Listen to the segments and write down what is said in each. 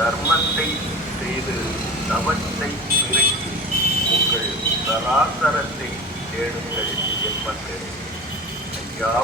தர்மத்தை செய்து தவத்தை பிறக்கி உங்கள் சராசரத்தை தேடுங்கள் என்பது ஐயா.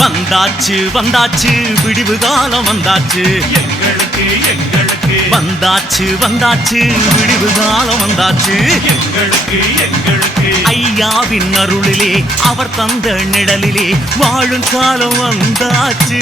வந்தாச்சு வந்தாச்சு விடிவு காலம் வந்தாச்சு எங்களுக்கு எங்களுக்கு வந்தாச்சு வந்தாச்சு விடிவு காலம் வந்தாச்சு எங்களுக்கு எங்களுக்கு ஐயாவின் அருளிலே அவர் தந்த நிழலிலே வாழும் காலம் வந்தாச்சு.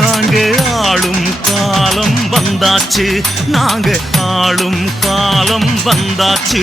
நாங்க ஆளும் காலம் வந்தாச்சு, நாங்க ஆளும் காலம் வந்தாச்சு.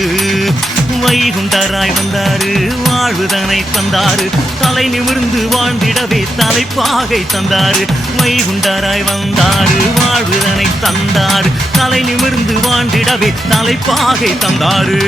வைகுண்டராய் வந்தாரு, வாழ்வுதனை தந்தாரு, தலை நிமிர்ந்து வாழ்ந்திடவே தலைப்பாகை தந்தாரு. வைகுண்டராய் வந்தாரு, வாழ்வுதனை தந்தாரு, தலை நிமிர்ந்து வாழ்ந்திடவே தலைப்பாகை தந்தாரு.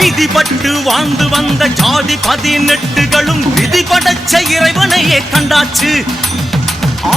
விதிப்பட்டு வாழ்ந்து வந்த ஜாதி 18களும் விதிப்படைச்ச இறைவனையே கண்டாச்சு.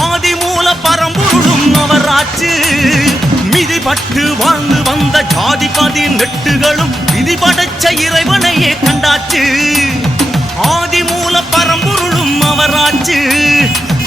ஆதி மூல பரம்பொருளும் அவராச்சு. விதிப்பட்டு வாழ்ந்து வந்த ஜாதி 18களும் விதிப்படைச்ச இறைவனையே கண்டாச்சு. ஆதி மூல பரம்பொருளும் அவராச்சு.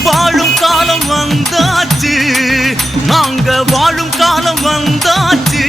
வாழும் காலம் வந்தாச்சு, நாங்க வாழும் காலம் வந்தாச்சு,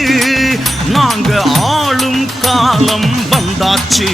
நாங்க ஆளும் காலம் வந்தாச்சு.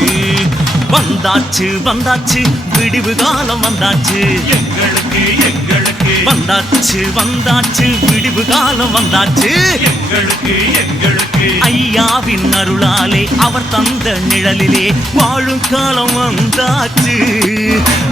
வந்தாச்சு வந்தாச்சு விடிவு காலம் வந்தாச்சு. எங்களுக்கு எங்களுக்கு வந்தாச்சு வந்தாச்சு விடிவு காலம் வந்தாச்சு. எங்களுக்கு எங்களுக்கு ஐயாவின் அருளாலே அவர் தந்த நிழலிலே வாழும் காலம் வந்தாச்சு.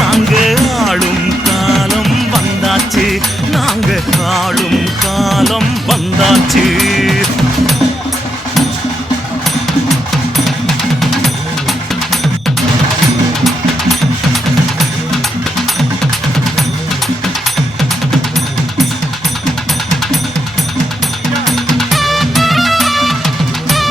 நாங்க ஆளும் காலம் வந்தாச்சு, நாங்க ஆளும் காலம் வந்தாச்சு.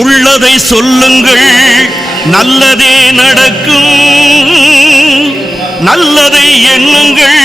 உள்ளதை சொல்லுங்கள், நல்லதே நடக்கும். நல்லதை எண்ணுங்கள்,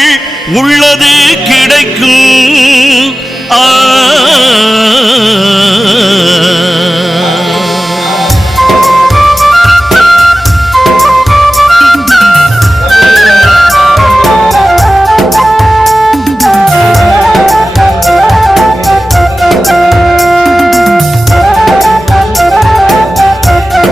உள்ளது கிடைக்கும்.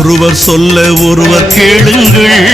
ஒருவர் சொல்ல ஒருவர் கேளுங்கள்,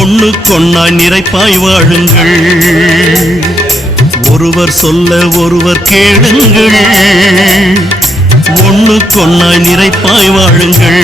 ஒண்ணுக்கொன்னாய் நிறைப்பாய் வாழுங்கள். ஒருவர் சொல்ல ஒருவர் கேளுங்கள், ஒண்ணுக்கொன்னாய் நிறைப்பாய் வாழுங்கள்.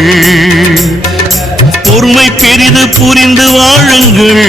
பொறுமை பெரிது புரிந்து வாழுங்கள்,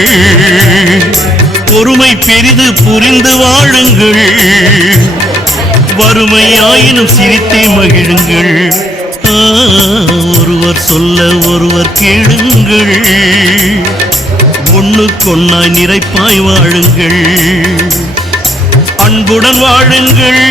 பொறுமை பெரிது புரிந்து வாழுங்கள். வறுமையாயினும் சிரித்தே மகிழுங்கள். ஒருவர் சொல்ல ஒருவர் கேளுங்கள், ஒண்ணுக்கொன்னாய் நிறைப்பாய் வாழுங்கள். அன்புடன் வாழுங்கள்,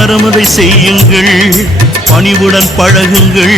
அறமதை செய்யுங்கள். பணிவுடன் பழகுங்கள்,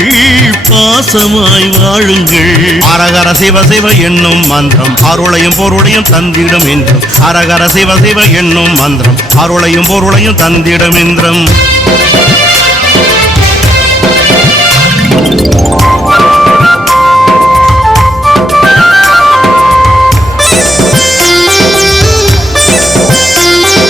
பாசமாய் வாழுங்கள். அரகர சிவ சிவ என்னும் மந்திரம் அருளையும் பொருளையும் தந்திடும் என்றும். அரகர சிவ சிவ என்னும் மந்திரம் அருளையும் பொருளையும் தந்திடும் என்றும்.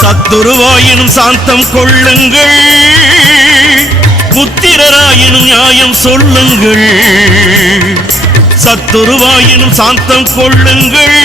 சத்துருவாயினும் சாந்தம் கொள்ளுங்கள், புத்திரராயினும் நியாயம் சொல்லுங்கள். சத்துருவாயினும் சாந்தம் கொள்ளுங்கள்,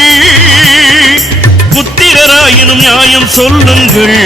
புத்திரராயினும் நியாயம் சொல்லுங்கள்.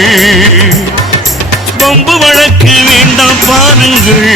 வம்பு வழக்கு வேண்டாம் பாருங்கள்,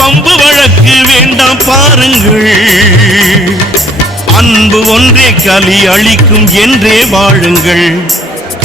வம்பு வழக்கு வேண்டாம் பாருங்கள். அன்பு ஒன்றே கலி அளிக்கும் என்றே வாழுங்கள்.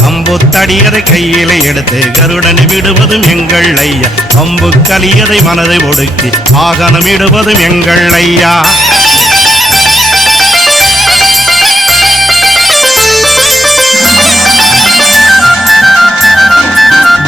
அம்புத்தடியதை கையிலே எடுத்து கருடனை விடுவதும் எங்கள் ஐயா. அம்பு கலியதை மனதை ஒடுக்கி ஆகனம் இடுவதும் எங்கள் ஐயா.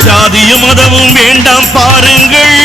ஜாதியும் மதமும் வேண்டாம் பாருங்கள்,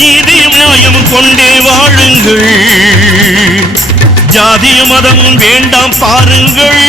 நீதியும் நியாயமும் கொண்டே வாழுங்கள். ஜாதியும் மதமும் வேண்டாம் பாருங்கள்,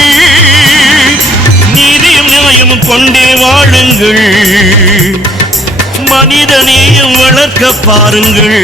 நீதியும் நியாயமும் கொண்டே வாழுங்கள். மனிதநேயம் வளர்க்க பாருங்கள்,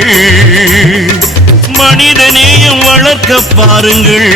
மனிதநேயம் வளர்க்க பாருங்கள்.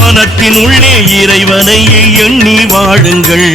மனத்தின் உள்ளே இறைவனை எண்ணி வாழுங்கள்.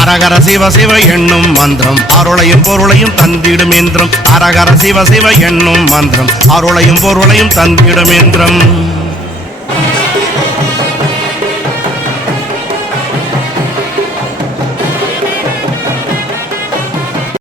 அரகர சிவ சிவ என்னும் மந்திரம் அருளையும் பொருளையும் தந்திடும் என்றும். அரகர சிவ சிவ என்னும் மந்திரம் அருளையும் பொருளையும் தந்திடும் என்றும்.